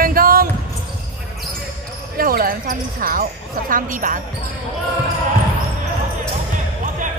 進攻，1號2分炒13D 板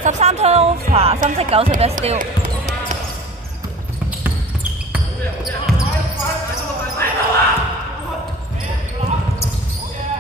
，13 turnover， 深色91 steal。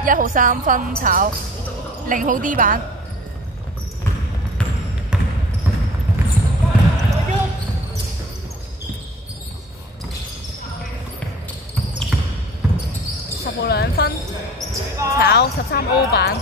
1號3分炒0號 D 板。10號2分炒13 O 板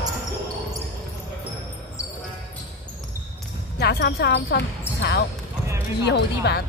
，23 3分炒2號 D 板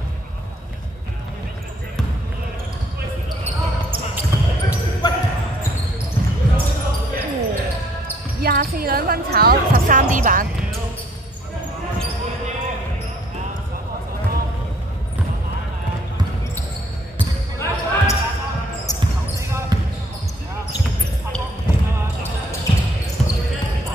，24 2分炒13 D 板。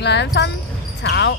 02分炒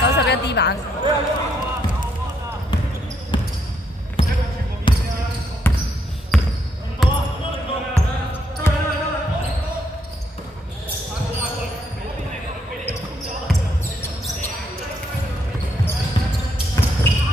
91 D 板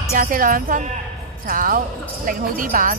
，24 2分炒0號 D 板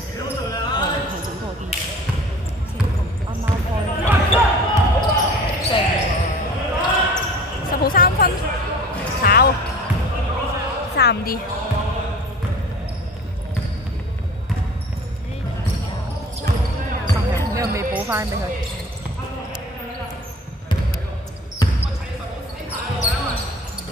，10號3分炒35 D。呢個未補翻俾佢。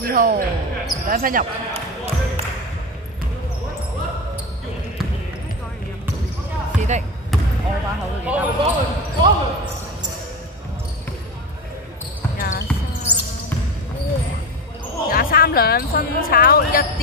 2號2分入。是的。我把口都記得。23 2分炒1 D。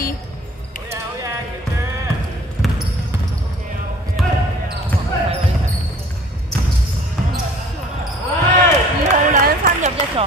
2號2分入1個。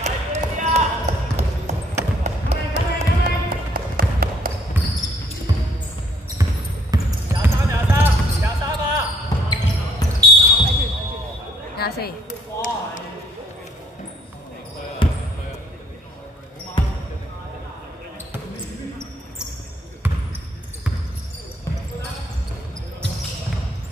24。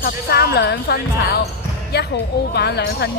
13 2分炒1號 O 板2分入。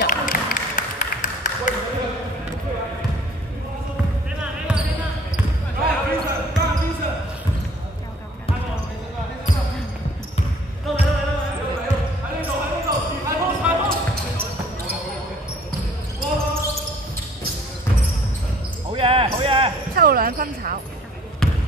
7號2分炒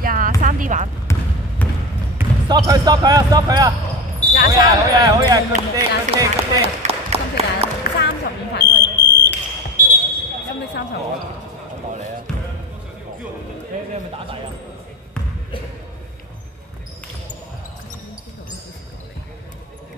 23 D 板。stop 佢啊！ 23。好嘢，good啲。深色眼35反規。深色35。我代你啊！你係咪打底啊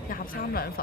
？23 2分。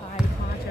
太誇張。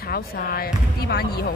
炒晒啊 ！D 板2號。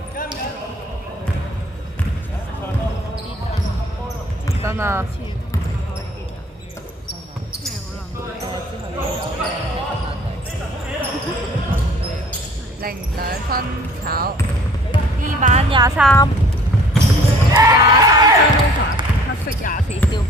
真啊！0 2分炒 D 板23 turnover， 黑色24 steal。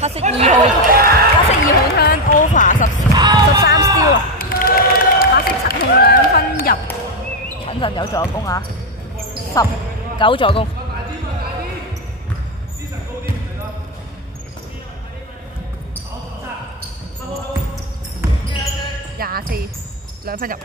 黑色2號 turnover 13 steal 啊！白色7號2分入，等陣有助攻啊！19助攻。24 2分入。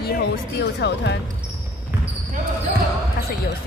2號 steal 7號 turn，黑色息2號燒。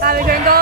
大尾進攻，35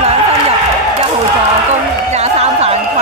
兩分入，1號助攻，23犯規，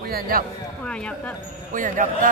換人入，換人入得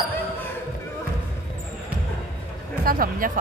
，35一罰。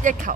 一球。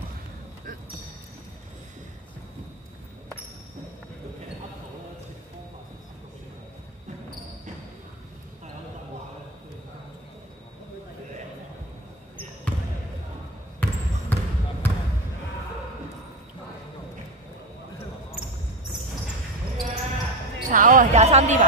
炒啊！23D 板。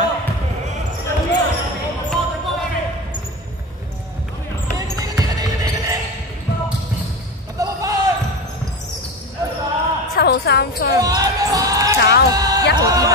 7號3分，炒1號 D 板。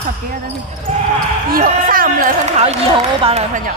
十幾啊，等先。2號35兩分炒，2號 O 板2分入。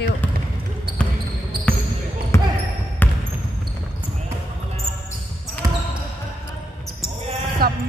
15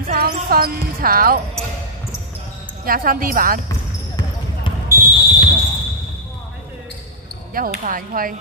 三分炒23D 板，1號犯規。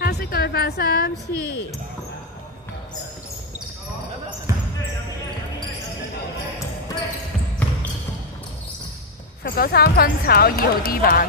黑色對犯3次。19三分炒2號 D 板。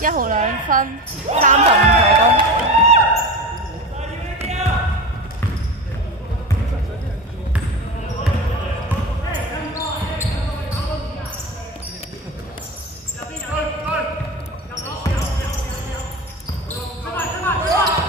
1號2分，35助攻。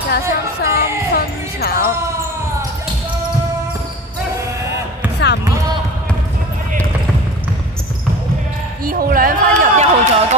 23三分炒35。2號2分入，1號助攻。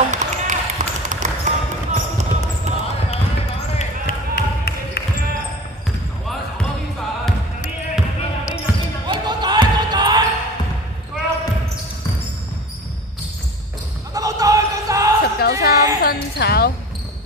19三分炒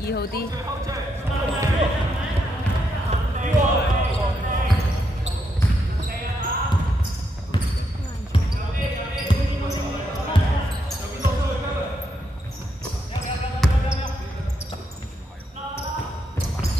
2號 D。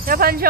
1分鐘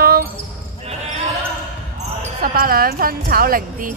，182分炒0D。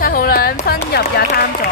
7號2分入23助。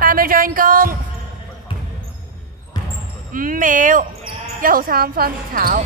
8秒進攻，5秒，1號3分炒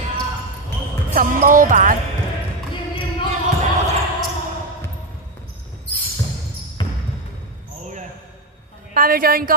15版。8秒進攻。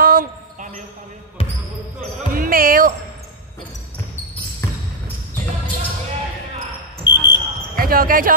5秒。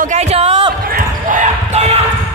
繼續。